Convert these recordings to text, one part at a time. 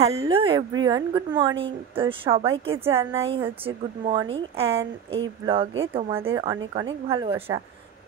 Hello everyone, good morning. তো সবাইকে জানাই হচ্ছে গুড মর্নিং অ্যান্ড এই ব্লগে তোমাদের অনেক অনেক ভালোবাসা।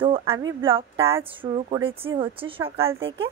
তো আমি ব্লগটা আজ শুরু করেছি হচ্ছে সকাল থেকে।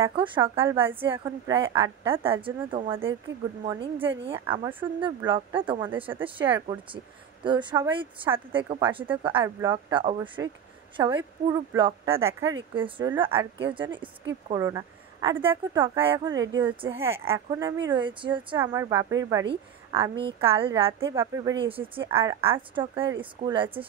দেখো সকাল বাজে এখন প্রায় 8টা, তার জন্য তোমাদেরকে গুড মর্নিং জানিয়ে আমার সুন্দর ব্লগটা তোমাদের সাথে শেয়ার করছি। তো সবাই সাথে থেকো, পাশে থেকো, আর ব্লগটা অবশ্যই সবাই পুরো ব্লগটা দেখার রিকোয়েস্ট রইলো, আর কেউ যেন স্কিপ করো না। আর দেখো টকাই এখন রেডি হচ্ছে। হ্যাঁ, এখন আমি রয়েছি হচ্ছে আমার বাপের বাড়ি। আমি কাল রাতে বাপের বাড়ি এসেছি, আর আজ টকায়ের স্কুল আছে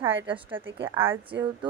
10:30 থেকে। আজ যেহেতু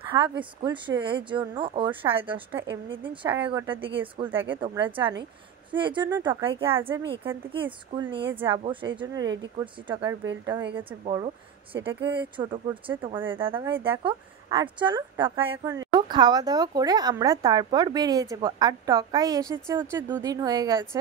হাফ স্কুল, সেই জন্য ওর 10:30, এমনি দিন 11:30টার দিকে স্কুল থাকে, তোমরা জানোই। সেই জন্য টকাইকে আজ আমি এখান থেকে স্কুল নিয়ে যাব, সেই জন্য রেডি করছি। টকার বেলটা হয়ে গেছে বড়, সেটাকে ছোট করছে তোমাদের দাদাভাই, দেখো। আর চলো টকাই এখন খাওয়া দাওয়া করে আমরা তারপর বেরিয়ে যাব। আর টকাই এসেছে হচ্ছে 2 দিন হয়ে গেছে,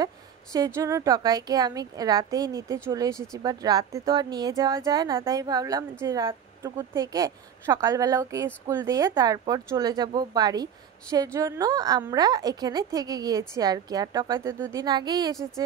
সেই জন্য টকাইকে আমি রাতেই নিতে চলে এসেছি। বাট রাতে তো আর নিয়ে যাওয়া যায় না, তাই ভাবলাম যে রাতটুকু থেকে সকালবেলা ওকে স্কুল দিয়ে তারপর চলে যাব বাড়ি। সেজন্য আমরা এখানে থেকে গিয়েছি আর কি। আর টকাই তো 2 দিন আগেই এসেছে,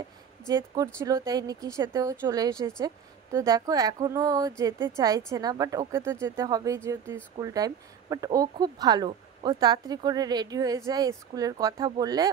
জেদ করছিল, তাই নিকির সাথেও চলে এসেছে। তো দেখো এখনও যেতে চাইছে না, বাট ওকে তো যেতে হবেই যেহেতু স্কুল টাইম। বাট ও খুব ভালো, ও তাড়াতাড়ি করে রেডি হয়ে যায়। স্কুলের কথা বললে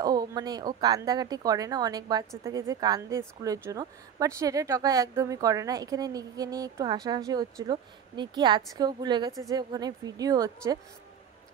ও কান্দাকাটি করে না, অনেক বাচ্চা থাকে যে কান্দে স্কুলের জন্য, বাট সেটা টকাই একদমই করে না। এখানে নিকিকে নিয়ে একটু হাসাহাসি হচ্ছিল, নিকি আজকেও ভুলে গেছে যে ওখানে ভিডিও হচ্ছে।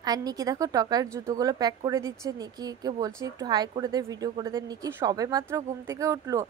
আর নিকি দেখো টকার জুতোগুলো প্যাক করে দিচ্ছে, নিকিকে বলছে একটু হাই করে দে, ভিডিও করে দে। নিকি সবে মাত্র ঘুম থেকে উঠলো,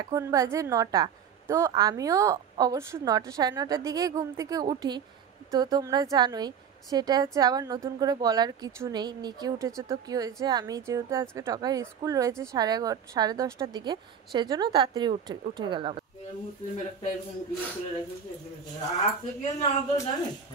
এখন বাজে 9টা। তো আমিও অবশ্য 9টা 9:30টার দিকেই ঘুম থেকে উঠি, তো তোমরা জানোই। সেটা হচ্ছে আবার নতুন করে বলার কিছু নেই। নিকি উঠেছে তো কি হয়েছে, আমি যেহেতু আজকে টকার স্কুল রয়েছে 10:30টার দিকে, সেজন্য তাড়াতাড়ি উঠে গেলাম।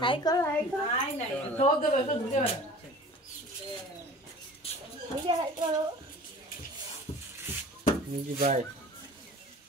হাই করো, হাই করো,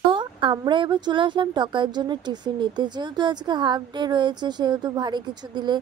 তো আমরা এবার চলে আসলাম টকার জন্য টিফিন নিতে। যেহেতু আজকে হাফ ডে রয়েছে, সেহেতু ভারী কিছু দিলে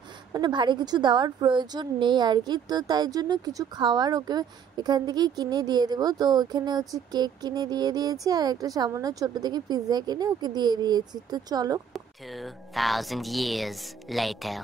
ভারী কিছু দেওয়ার প্রয়োজন নেই আর কি। তো তাই জন্য কিছু খাওয়ার ওকে এখান থেকেই কিনে দিয়ে দেবো। তো এখানে হচ্ছে কেক কিনে দিয়ে দিয়েছি, আর একটা সামান্য ছোট থেকে পিৎজা কিনে ওকে দিয়ে দিয়েছি। তো চলো। 2000 years later.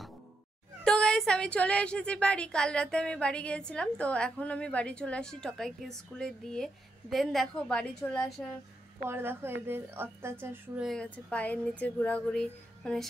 তো গাইস আমি চলে এসেছি বাড়ি। কাল রাতে আমি বাড়ি গিয়েছিলাম, তো এখন আমি বাড়ি চলে আসি টকাইকে স্কুলে দিয়ে। দেন দেখো বাড়ি চলে আসার পর দেখো এদের অত্যাচার শুরু হয়ে গেছে, পায়ের নিচে ঘোরাঘুরি,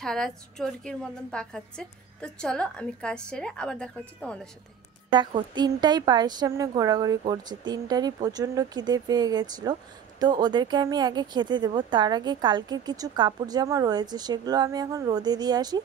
সারা চরকির মতন পা খাচ্ছে। তো চলো আমি কাজ সেরে আবার দেখা হচ্ছে তোমাদের সাথে। দেখো তিনটাই পায়ের সামনে ঘোরাঘুরি করছে, তিনটারই প্রচণ্ড খিদে পেয়ে গেছিলো। তো ওদেরকে আমি আগে খেতে দেবো, তার আগে কালকের কিছু কাপড় জামা রয়েছে, সেগুলো আমি এখন রোদে দিয়ে আসি,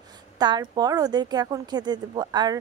তারপর ওদেরকে এখন খেতে দেবো। আর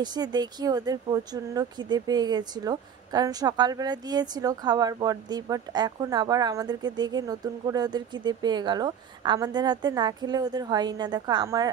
এসে দেখি ওদের প্রচণ্ড খিদে পেয়ে গেছিলো, কারণ সকালবেলা দিয়েছিল খাওয়ার পর দিই, বাট এখন আবার আমাদেরকে দেখে নতুন করে ওদের খিদে পেয়ে গেল। আমাদের হাতে না খেলে ওদের হয়ই না। দেখো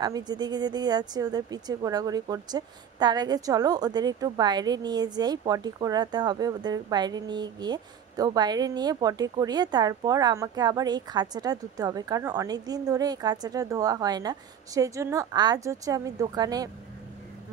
আমি যেদিকে যেদিকে যাচ্ছি ওদের পিছে ঘোরাঘুরি করছে। তার আগে চলো ওদের একটু বাইরে নিয়ে যাই, পটি করাতে হবে ওদের বাইরে নিয়ে গিয়ে। তো বাইরে নিয়ে পটি করিয়ে তারপর আমাকে আবার এই খাঁচাটা ধুতে হবে, কারণ অনেক দিন ধরে এই খাঁচাটা ধোয়া হয় না। সেই জন্য আজ হচ্ছে আমি দোকানে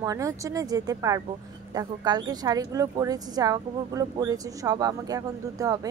মনে হচ্ছে না যেতে পারবো। দেখো কালকে শাড়িগুলো পরেছি, জামা কাপড়গুলো পরেছি, সব আমাকে এখন ধুতে হবে।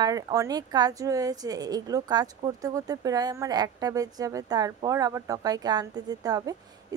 আর অনেক কাজ রয়েছে, এগুলো কাজ করতে করতে প্রায় আমার 1টা বেজে যাবে। তারপর আবার টকাইকে আনতে যেতে হবে।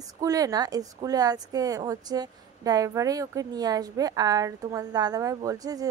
স্কুলে না, স্কুলে আজকে হচ্ছে ড্রাইভারেই ওকে নিয়ে আসবে। আর তোমাদের দাদাভাই বলছে যে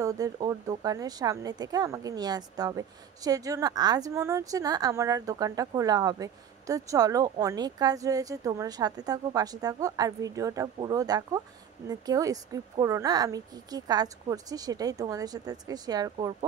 ওর দোকানের সামনে থেকে আমাকে নিয়ে আসতে হবে। সেজন্য আজ মনে হচ্ছে না আমার আর দোকানটা খোলা হবে। তো চলো, অনেক কাজ রয়েছে, তোমরা সাথে থাকো, পাশে থাকো, আর ভিডিওটা পুরো দেখো, কেউ স্কিপ করো না। আমি কি কি কাজ করছি সেটাই তোমাদের সাথে আজকে শেয়ার করব।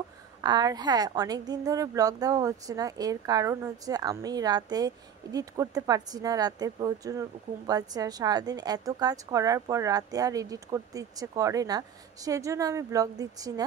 আর হ্যাঁ, অনেক দিন ধরে ব্লগ দেওয়া হচ্ছে না, এর কারণ হচ্ছে আমি রাতে এডিট করতে পারছি না, রাতে প্রচুর ঘুম পাচ্ছে। আর সারাদিন এত কাজ করার পর রাতে আর এডিট করতে ইচ্ছে করে না, সেজন্য আমি ব্লগ দিচ্ছি না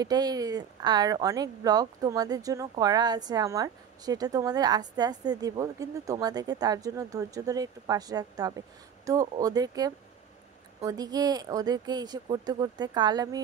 এটাই। আর অনেক ব্লগ তোমাদের জন্য করা আছে আমার, সেটা তোমাদের আস্তে আস্তে দিব, কিন্তু তোমাদেরকে তার জন্য ধৈর্য ধরে একটু পাশে রাখতে হবে। তো ওদেরকে ইসে করতে করতে কাল আমি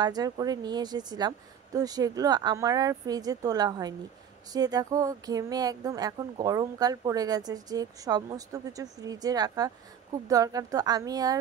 বাজার করে নিয়ে এসেছিলাম, তো সেগুলো আমার আর ফ্রিজে তোলা হয়নি। সে দেখো ঘেমে একদম, এখন গরমকাল পড়ে গেছে, যে সমস্ত কিছু ফ্রিজে রাখা খুব দরকার। তো আমি আর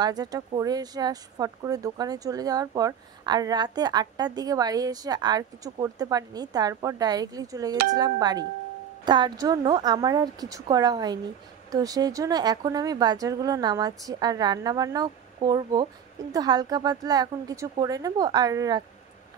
বাজারটা করে এসে আর ফট করে দোকানে চলে যাওয়ার পর আর রাতে 8টার দিকে বাড়ি এসে আর কিছু করতে পারিনি, তারপর ডাইরেক্টলি চলে গেছিলাম বাড়ি। তার জন্য আমার আর কিছু করা হয়নি। তো সেই জন্য এখন আমি বাজারগুলো নামাচ্ছি আর রান্না বান্নাও করব, কিন্তু হালকা পাতলা এখন কিছু করে নেব আর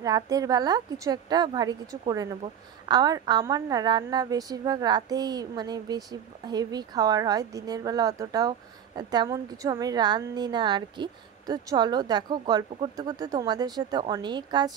রাতের বেলা কিছু একটা ভারী কিছু করে নেব। আমার না রান্না বেশিরভাগ রাতেই মানে বেশি হেভি খাওয়ার হয়, দিনের বেলা অতটাও তেমন কিছু আমি রাঁধি না আর কি। তো চলো দেখো, গল্প করতে করতে তোমাদের সাথে অনেক কাজ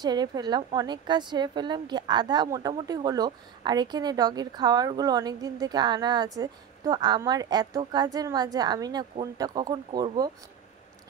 সেরে ফেললাম কি আধা মোটামুটি হলো। আর এখানে ডগির খাবারগুলো অনেক দিন থেকে আনা আছে। তো আমার এত কাজের মাঝে আমি না কোনটা কখন করব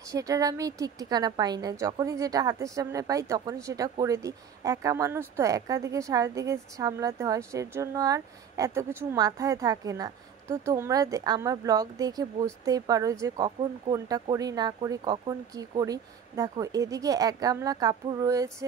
সেটার আমি ঠিক ঠিকানা পাই না। যখনই যেটা হাতের সামনে পাই তখনই সেটা করে দিই। একা মানুষ তো একাদিকে সারাদিকে সামলাতে হয়, সেজন্য আর এত কিছু মাথায় থাকে না। তো তোমরা আমার ব্লগ দেখে বুঝতেই পারো যে কখন কোনটা করি না করি, কখন কি করি। দেখো এদিকে 1 গামলা কাপড় রয়েছে,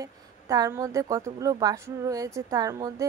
তার মধ্যে কতগুলো বাসন রয়েছে, তার মধ্যে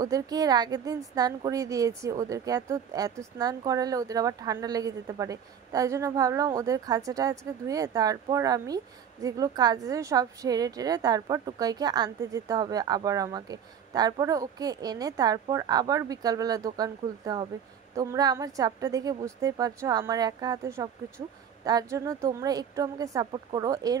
ওদেরকে এর আগের দিন স্নান করিয়ে দিয়েছি। ওদেরকে এত এত স্নান করালে ওদের আবার ঠান্ডা লেগে যেতে পারে, তাই জন্য ভাবলাম ওদের খাঁচাটা আজকে ধুয়ে তারপর আমি যেগুলো কাজ আছে সব সেরে টেরে তারপর টুকাইকে আনতে যেতে হবে আবার আমাকে। তারপরে ওকে এনে তারপর আবার বিকালবেলা দোকান খুলতে হবে। তোমরা আমার চাপটা দেখে বুঝতেই পারছো, আমার একা হাতে সব কিছু। তার জন্য তোমরা একটু আমাকে সাপোর্ট করো। এর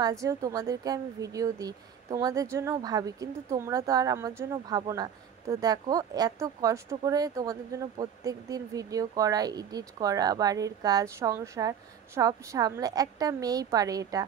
মাঝেও তোমাদেরকে আমি ভিডিও দিই, তোমাদের জন্যও ভাবি, কিন্তু তোমরা তো আর আমার জন্য ভাবো না। তো দেখো এত কষ্ট করে তোমাদের জন্য প্রত্যেক দিন ভিডিও করা, এডিট করা, বাড়ির কাজ, সংসার সব সামলে একটা মেয়েই পারে এটা।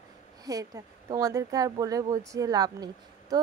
তোমাদেরকে আর বলে বুঝিয়ে লাভ নেই। তো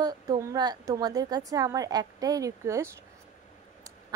তোমাদের কাছে আমার একটাই রিকোয়েস্ট,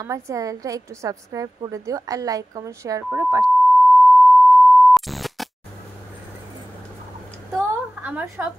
আমার চ্যানেলটা একটু সাবস্ক্রাইব করে দিও আর লাইক কমেন্ট শেয়ার করে পাশে। তো আমার সব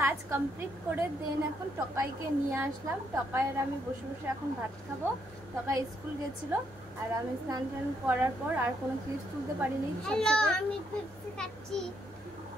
কাজ কমপ্লিট করে দেন এখন টকাইকে নিয়ে আসলাম। টকাইয়ের আমি বসে বসে এখন ভাত খাবো। টকাই স্কুল গেছিল আর আমি স্নান টান করার পর আর কোনো ক্লিপস তুলতে পারিনি।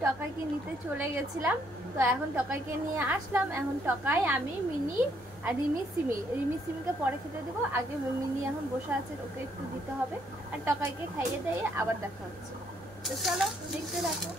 টকাইকে নিতে চলে গেছিলাম, তো এখন টকাইকে নিয়ে আসলাম। এখন টকাই, আমি, মিনি আর রিমি সিমিকে পরে খেতে দেবো। আগে মিনি এখন বসে আছে, ওকে একটু দিতে হবে। আর টকাইকে খাইয়ে দিয়ে আবার দেখা হচ্ছে। তো চলো দেখতে থাকো।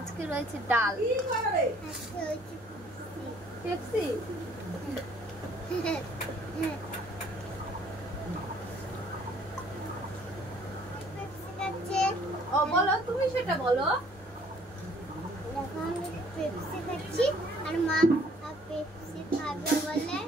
আজকে রয়েছে ডাল, পেপসি। ও বলো, তুমি সেটা বলো। এখন পেপসি খাচ্ছি আর মা পেপসি খাবে বলে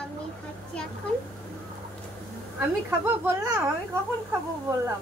আমি খাচ্ছি এখন। আমি খাবো বললাম? আমি কখন খাবো বললাম?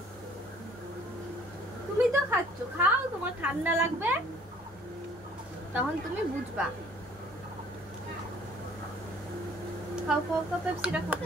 তুমি তো খাচ্ছ, খাও, তোমার ঠান্ডা লাগবে তখন তুমি বুঝবা। খাও খাও খাও, পেপসিটা খাও।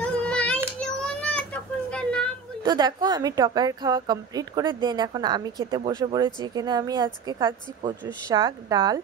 তো দেখো আমি টকাইয়ের খাওয়া কমপ্লিট করে দেন এখন আমি খেতে বসে পড়েছি। এখানে আমি আজকে খাচ্ছি কচুর শাক, ডাল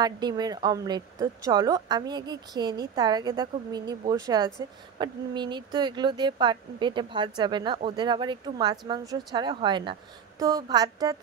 আর ডিমের অমলেট। তো চলো আমি আগে খেয়ে নিই। তার আগে দেখো মিনি বসে আছে, বাট মিনির তো এগুলো দিয়ে পেটে ভাত যাবে না, ওদের আবার একটু মাছ মাংস ছাড়া হয় না। তো ভাত টাত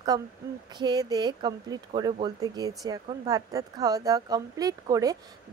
খেয়ে দিয়ে কমপ্লিট করে বলতে গিয়েছি, এখন ভাত টাত খাওয়া দাওয়া কমপ্লিট করে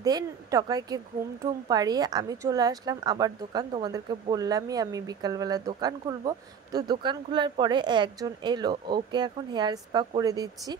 দেন টকাইকে ঘুম টুম পাড়িয়ে আমি চলে আসলাম আবার দোকান। তোমাদেরকে বললামই আমি বিকালবেলা দোকান খুলবো। তো দোকান খোলার পরে একজন এলো, ওকে এখন হেয়ার স্পা করে দিচ্ছি।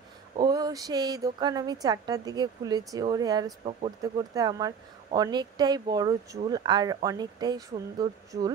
ও সেই দোকান আমি 4টার দিকে খুলেছি। ওর হেয়ার স্পা করতে করতে আমার অনেকটাই বড় চুল আর অনেকটাই সুন্দর চুল।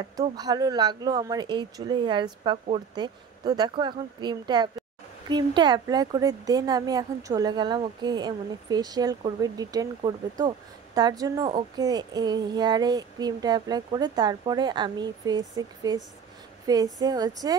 এত ভালো লাগলো আমার এই চুলে হেয়ার স্পা করতে। তো দেখো এখন ক্রিমটা অ্যাপ্লাই করে দেন আমি এখন চলে গেলাম, ওকে মানে ফেসিয়াল করবে, ডিটেন করবে। তো তার জন্য ওকে হেয়ারে ক্রিমটা অ্যাপ্লাই করে তারপরে আমি ফেসে হচ্ছে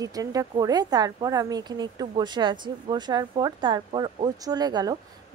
ডিটেনটা করে তারপর আমি এখানে একটু বসে আছি। বসার পর তারপর ও চলে গেল,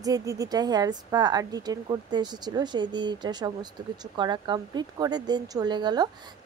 যে দিদিটা হেয়ার স্পা আর ডিটেন করতে এসেছিল সেই দিদিটা সমস্ত কিছু করা কমপ্লিট করে দেন চলে গেল।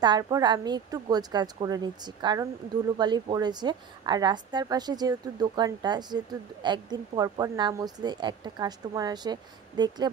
তারপর আমি একটু গোছগাছ করে নিচ্ছি, কারণ ধুলোবালি পড়েছে। আর রাস্তার পাশে যেহেতু দোকানটা, সেহেতু একদিন পরপর না মুছলে একটা কাস্টমার আসে দেখলে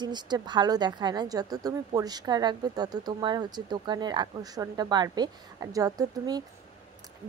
জিনিসটা ভালো দেখায় না। যত তুমি পরিষ্কার রাখবে তত তোমার হচ্ছে দোকানের আকর্ষণটা বাড়বে। আর যত তুমি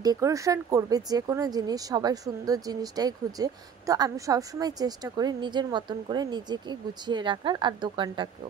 ডেকোরেশন করবে যে কোনো জিনিস সবাই সুন্দর জিনিসটাই খুঁজে। তো আমি সবসময় চেষ্টা করি নিজের মতন করে নিজেকে গুছিয়ে রাখার আর দোকানটাকেও।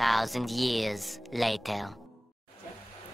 2000 years later.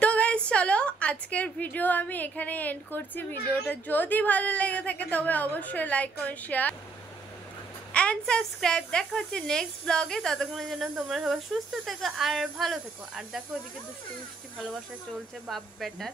তো গাইস চলো আজকের ভিডিও আমি এখানে এন্ড করছি। ভিডিওটা যদি ভালো লেগে থাকে তবে অবশ্যই like comment share and subscribe. দেখা হচ্ছে নেক্সট ব্লগে। ততক্ষণের জন্য তোমরা সবাই সুস্থ থেকো আর ভালো থেকো। আর দেখো ওদিকে দুষ্টু মিষ্টি ভালোবাসা চলছে বাপ বেটার।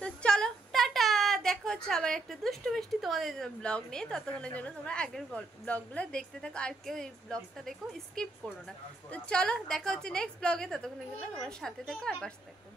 তো চলো টাটা, দেখা হচ্ছে আবার একটা দুষ্টু মিষ্টি তোমাদের জন্য ব্লগ নিয়ে। ততক্ষণের জন্য তোমরা আগের ব্লগগুলো দেখতে থাকো আর কেউ এই ব্লগটা দেখো, স্কিপ করো না। তো চলো দেখা হচ্ছে নেক্সট ব্লগে। ততক্ষণের জন্য তোমরা সাথে থাকো আর পাশে থাকো।